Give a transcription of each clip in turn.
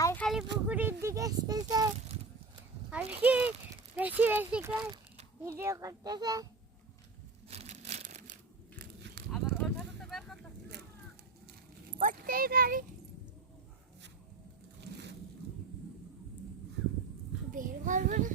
আর খালি পুকুরের দিকে আসতেছে আর কি বেশি বেশি করে ভিডিও করতেছে। আবার ওইভাবে তো বের করতেছিল করতেই পারি, বের করবো না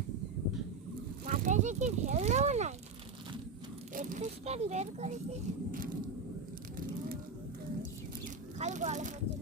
মাথায় কি ফেললেও নাই একটু স্ক্যান বের করেছি খালি গলা করতে